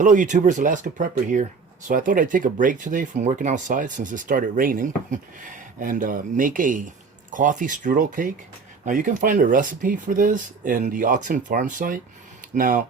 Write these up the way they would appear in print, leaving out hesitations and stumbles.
Hello YouTubers, Alaska Prepper here. So I thought I'd take a break today from working outside since it started raining and make a coffee strudel cake. Now you can find a recipe for this in the Oxen Farm site. Now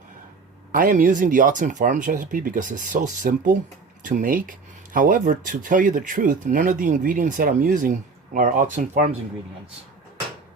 I am using the Oxen Farms recipe because it's so simple to make. However, to tell you the truth, none of the ingredients that I'm using are Oxen Farms ingredients.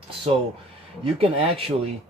So you can actually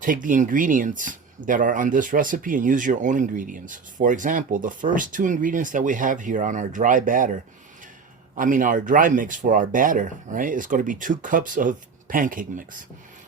take the ingredients that are on this recipe and use your own ingredients. For example, the first two ingredients that we have here on our dry our dry mix for our batter, right, is going to be 2 cups of pancake mix.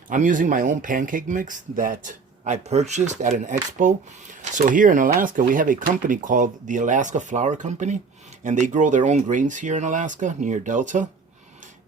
I'm using my own pancake mix that I purchased at an expo. So here in Alaska, we have a company called the Alaska Flour Company, and they grow their own grains here in Alaska near Delta.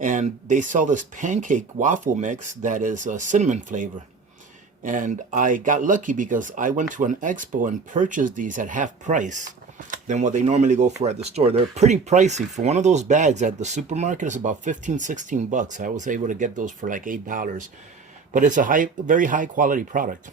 And they sell this pancake waffle mix that is a cinnamon flavor. And I got lucky because I went to an expo and purchased these at half price than what they normally go for at the store. They're pretty pricey. For one of those bags at the supermarket, it's about 15, 16 bucks. I was able to get those for like $8. But it's a very high quality product.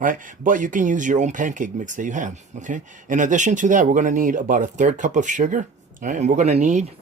All right, but you can use your own pancake mix that you have, okay? In addition to that, we're going to need about a 1/3 cup of sugar, all right? And we're going to need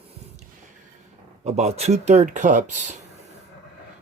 about 2/3 cups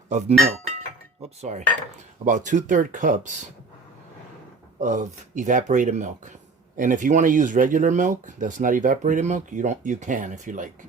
of milk. Oops, sorry. About 2/3 cups of evaporated milk. And if you want to use regular milk that's not evaporated milk, you can if you like.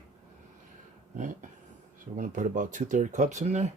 All right? So we're going to put about 2/3 cups in there.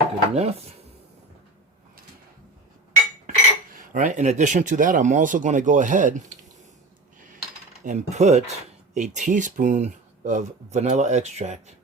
Good enough. All right, in addition to that, I'm also going to go ahead and put a teaspoon of vanilla extract.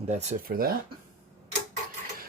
That's it for that.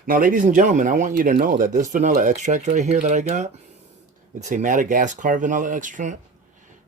Now, ladies and gentlemen, I want you to know that this vanilla extract right here that I got, it's a Madagascar vanilla extract,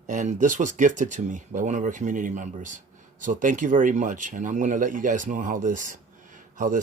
and this was gifted to me by one of our community members. So thank you very much, and I'm going to let you guys know how this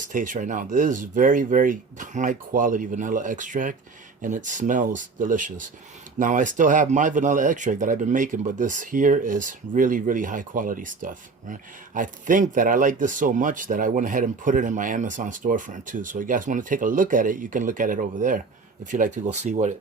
tastes right now. This is very, very high quality vanilla extract, and it smells delicious. Now, I still have my vanilla extract that I've been making, but this here is really, really high quality stuff, right? I think that I like this so much that I went ahead and put it in my Amazon storefront too. So if you guys want to take a look at it, you can look at it over there if you'd like to go see what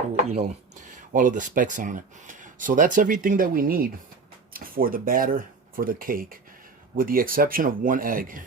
all of the specs on it. So that's everything that we need for the batter for the cake, with the exception of 1 egg.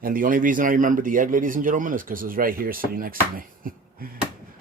And the only reason I remember the egg, ladies and gentlemen, is because it's right here sitting next to me.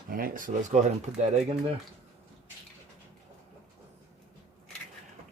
All right, so let's go ahead and put that egg in there.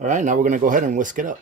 All right, now we're going to go ahead and whisk it up.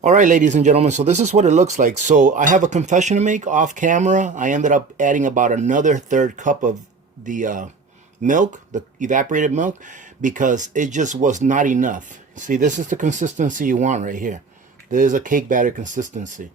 All right, ladies and gentlemen, so this is what it looks like. So I have a confession to make off camera. I ended up adding about another 1/3 cup of the milk, the evaporated milk, because it just was not enough. See, this is the consistency you want right here. This is a cake batter consistency.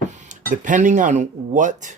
Depending on what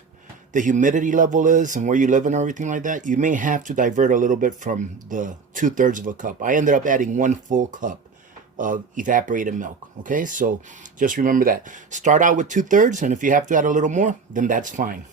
the humidity level is and where you live and everything like that, you may have to divert a little bit from the 2/3 of a cup. I ended up adding 1 full cup of evaporated milk. Okay, so just remember that. Start out with 2/3, and if you have to add a little more, then that's fine.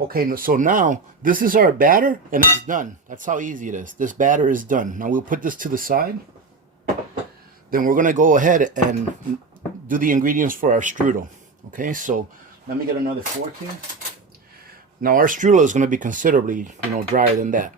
Okay, so now this is our batter, and it's done. That's how easy it is. This batter is done. Now we'll put this to the side. Then we're going to go ahead and do the ingredients for our strudel. Okay, so let me get another fork here. Now our strudel is going to be considerably, drier than that.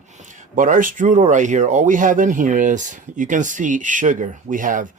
But our strudel right here, all we have in here is, you can see sugar. We have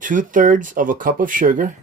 2/3 of a cup of sugar.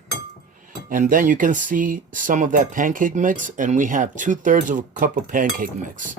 And then you can see some of that pancake mix, and we have 2/3 of a cup of pancake mix.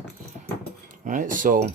All right, so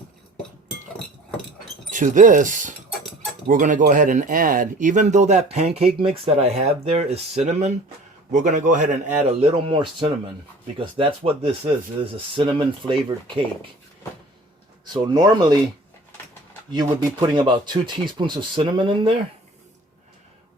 to this, we're going to go ahead and add, even though that pancake mix that I have there is cinnamon, we're going to go ahead and add a little more cinnamon, because that's what this is. It is a cinnamon flavored cake. So normally, you would be putting about 2 teaspoons of cinnamon in there.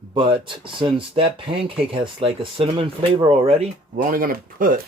But since that pancake has like a cinnamon flavor already, we're only going to put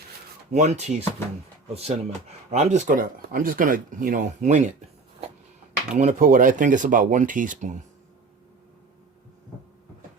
1 teaspoon of cinnamon. Or I'm just gonna wing it. I'm going to put what I think is about 1 teaspoon.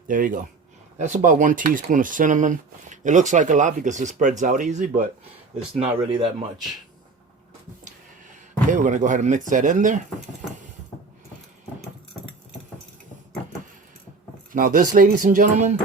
There you go. That's about 1 teaspoon of cinnamon. It looks like a lot because it spreads out easy, but it's not really that much. Okay, we're going to go ahead and mix that in there. Now this, ladies and gentlemen,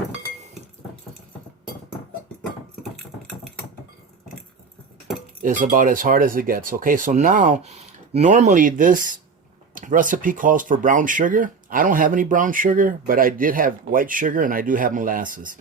is about as hard as it gets. Okay, so now, normally this recipe calls for brown sugar. I don't have any brown sugar, but I did have white sugar and I do have molasses.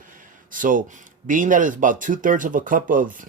So being that it's about 2/3 of a cup of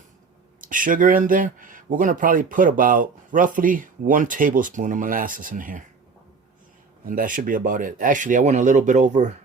sugar in there, we're going to probably put about roughly 1 tablespoon of molasses in here. And that should be about it. Actually, I went a little bit over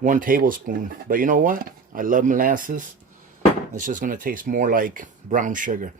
1 tablespoon. But you know what? I love molasses. It's just going to taste more like brown sugar.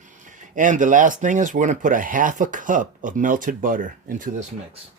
And the last thing is we're going to put a 1/2 cup of melted butter into this mix.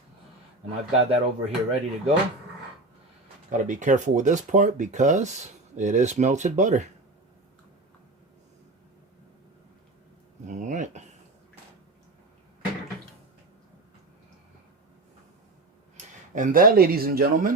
And I've got that over here ready to go. Got to be careful with this part because it is melted butter. All right. And that, ladies and gentlemen,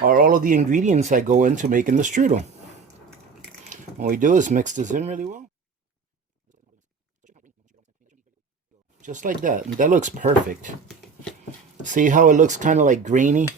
are all of the ingredients that go into making the strudel. What we do is mix this in really well. Just like that. And that looks perfect. See how it looks kind of like grainy?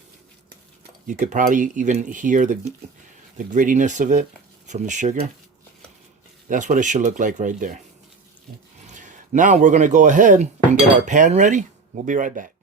You could probably even hear the grittiness of it from the sugar. That's what it should look like right there. Okay. Now we're going to go ahead and get our pan ready. We'll be right back.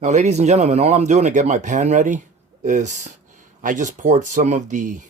Now, ladies and gentlemen, all I'm doing to get my pan ready is I just poured some of the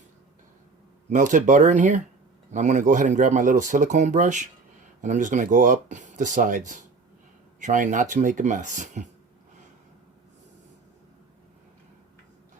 melted butter in here. And I'm going to go ahead and grab my little silicone brush. And I'm just going to go up the sides, trying not to make a mess.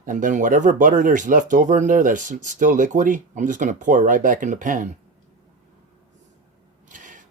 And then whatever butter there's left over in there that's still liquidy, I'm just going to pour it right back in the pan.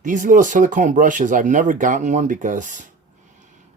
These little silicone brushes, I've never gotten one because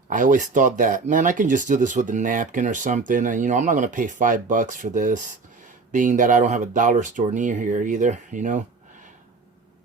I always thought that, man, I can just do this with a napkin or something. And, you know, I'm not going to pay $5 for this, being that I don't have a dollar store near here either, you know.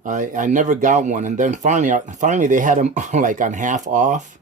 I never got one, and then finally they had them like on half off.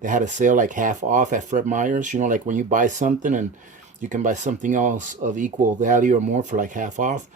They had a sale like half off at Fred Meyer's. You know, like when you buy something and you can buy something else of equal value or more for like half off.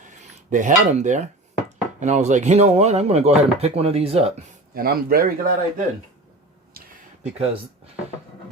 They had them there, and I was like, you know what? I'm going to go ahead and pick one of these up, and I'm very glad I did because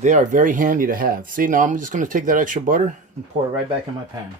they are very handy to have. See, now I'm just going to take that extra butter and pour it right back in my pan.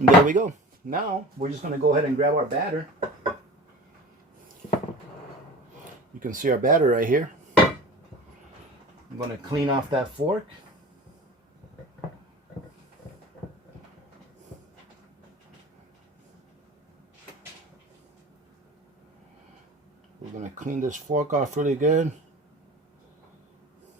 And there we go. Now we're just going to go ahead and grab our batter. You can see our batter right here. I'm going to clean off that fork. We're going to clean this fork off really good.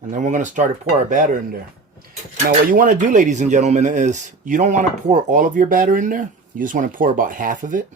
And then we're going to start to pour our batter in there. Now what you want to do, ladies and gentlemen, is you don't want to pour all of your batter in there. You just want to pour about half of it.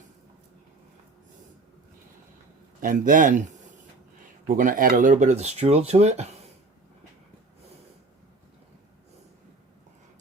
And then we're going to add a little bit of the strudel to it.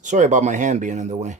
Sorry about my hand being in the way.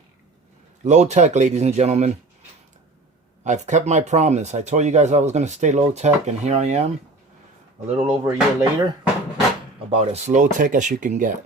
Low tech, ladies and gentlemen. I've kept my promise. I told you guys I was going to stay low tech, and here I am, a little over a year later, about as low tech as you can get.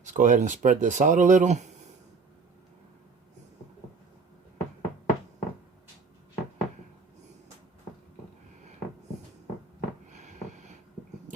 Let's go ahead and spread this out a little.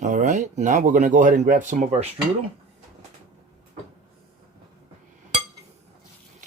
All right, now we're going to go ahead and grab some of our strudel.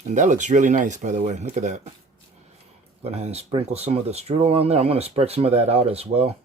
And that looks really nice, by the way. Look at that. Go ahead and sprinkle some of the strudel on there. I'm going to spread some of that out as well.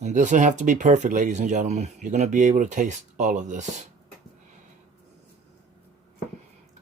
And it doesn't have to be perfect, ladies and gentlemen. You're going to be able to taste all of this.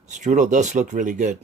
Strudel does look really good.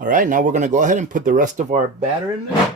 All right, now we're going to go ahead and put the rest of our batter in there.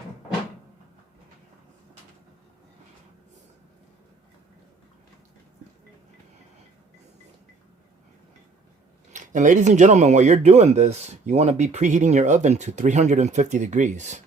And ladies and gentlemen, while you're doing this, you want to be preheating your oven to 350 degrees.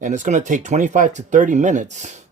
And it's going to take 25 to 30 minutes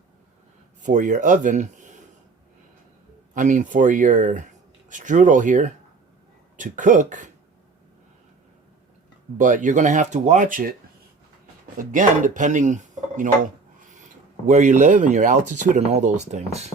for your oven, for your strudel here to cook, but you're going to have to watch it, again, depending, you know, where you live and your altitude and all those things.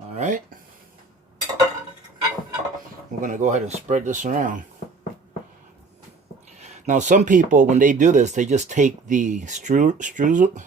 All right. We're going to go ahead and spread this around. Now, some people, when they do this, they just take the streusel.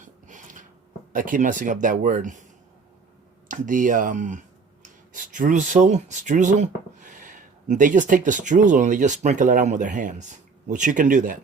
I keep messing up that word. The streusel. They just take the streusel and they just sprinkle it on with their hands, which you can do that.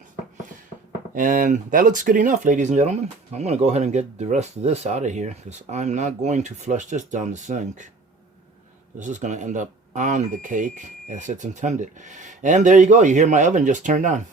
And that looks good enough, ladies and gentlemen. I'm going to go ahead and get the rest of this out of here because I'm not going to flush this down the sink. This is going to end up on the cake as it's intended. And there you go. You hear my oven just turned on.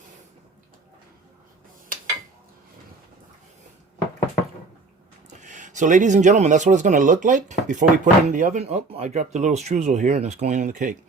So, ladies and gentlemen, that's what it's going to look like before we put it in the oven. Oh, I dropped a little streusel here and it's going in the cake.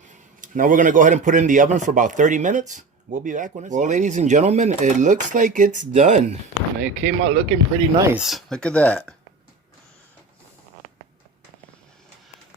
Now we're going to go ahead and put it in the oven for about 30 minutes. We'll be back when it's done. Well, ladies and gentlemen, it looks like it's done. It came out looking pretty nice. Look at that.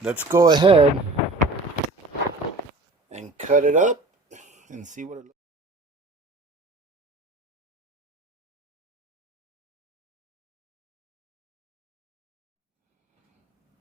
Let's go ahead and cut it up and see what it looks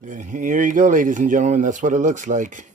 like. And here you go, ladies and gentlemen. That's what it looks like.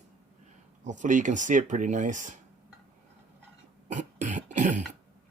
Hopefully you can see it pretty nice.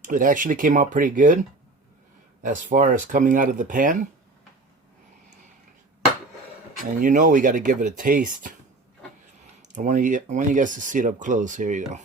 It actually came out pretty good as far as coming out of the pan. And you know we got to give it a taste. I want you guys to see it up close. Here you go.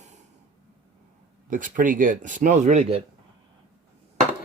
Looks pretty good. It smells really good.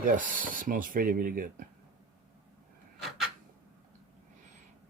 Yes, it smells really, really good.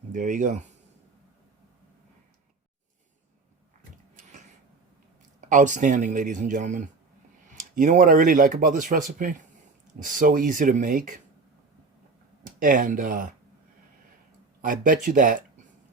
There you go. Outstanding, ladies and gentlemen. You know what I really like about this recipe? It's so easy to make. And I bet you that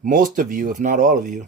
most of you, if not all of you,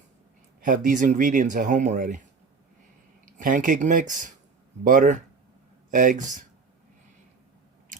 have these ingredients at home already. Pancake mix, butter, eggs,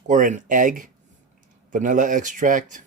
or an egg, vanilla extract,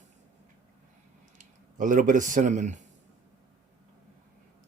a little bit of cinnamon.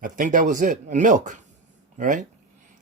I think that was it. And milk, all right?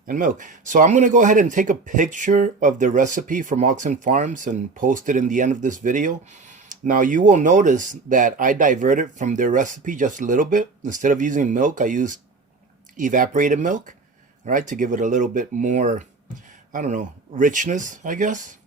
And milk. So I'm going to go ahead and take a picture of the recipe from Oxen Farms and post it in the end of this video. Now you will notice that I diverted from their recipe just a little bit. Instead of using milk, I used evaporated milk, all right, to give it a little bit more, I don't know, richness, I guess.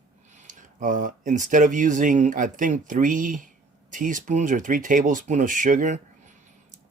Instead of using, I think, 3 teaspoons or 3 tablespoons of sugar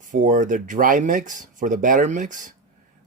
for the dry mix, for the batter mix,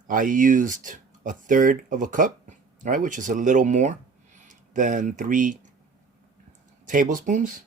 I used 1/3 of a cup, all right, which is a little more than 3 tablespoons.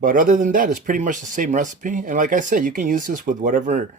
But other than that, it's pretty much the same recipe. And like I said, you can use this with whatever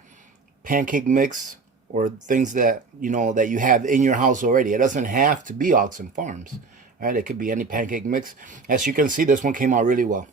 pancake mix or things that you know that you have in your house already. It doesn't have to be Oxen Farms, right? It could be any pancake mix. As you can see, this one came out really well,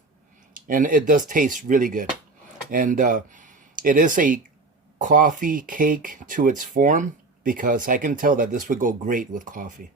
and it does taste really good. And it is a coffee cake to its form, because I can tell that this would go great with coffee.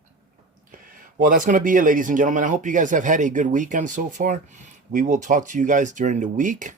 Well, that's going to be it, ladies and gentlemen. I hope you guys have had a good weekend so far. We will talk to you guys during the week.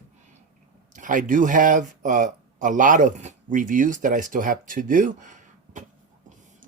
I do have a lot of reviews that I still have to do.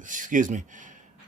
Excuse me.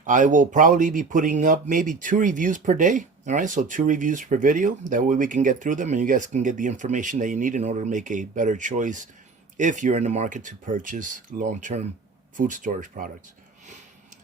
I will probably be putting up maybe 2 reviews per day. All right, so 2 reviews per video. That way we can get through them and you guys can get the information that you need in order to make a better choice if you're in the market to purchase long-term food storage products.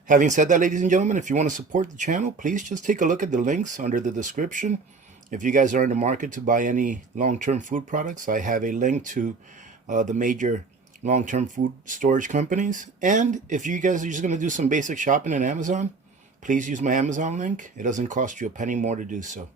Having said that, ladies and gentlemen, if you want to support the channel, please just take a look at the links under the description. If you guys are in the market to buy any long-term food products, I have a link to the major long-term food storage companies. And if you guys are just going to do some basic shopping on Amazon, please use my Amazon link. It doesn't cost you a penny more to do so.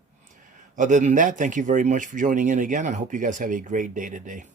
Other than that, thank you very much for joining in again. I hope you guys have a great day today.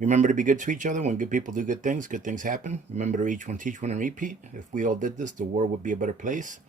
Remember to be good to each other. When good people do good things happen. Remember to reach one, teach one, and repeat. If we all did this, the world would be a better place.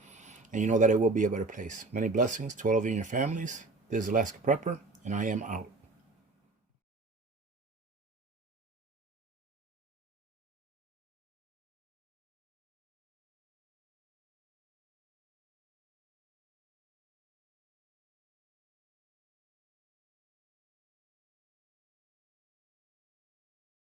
And you know that it will be a better place. Many blessings to all of you and your families. This is Alaska Prepper, and I am out.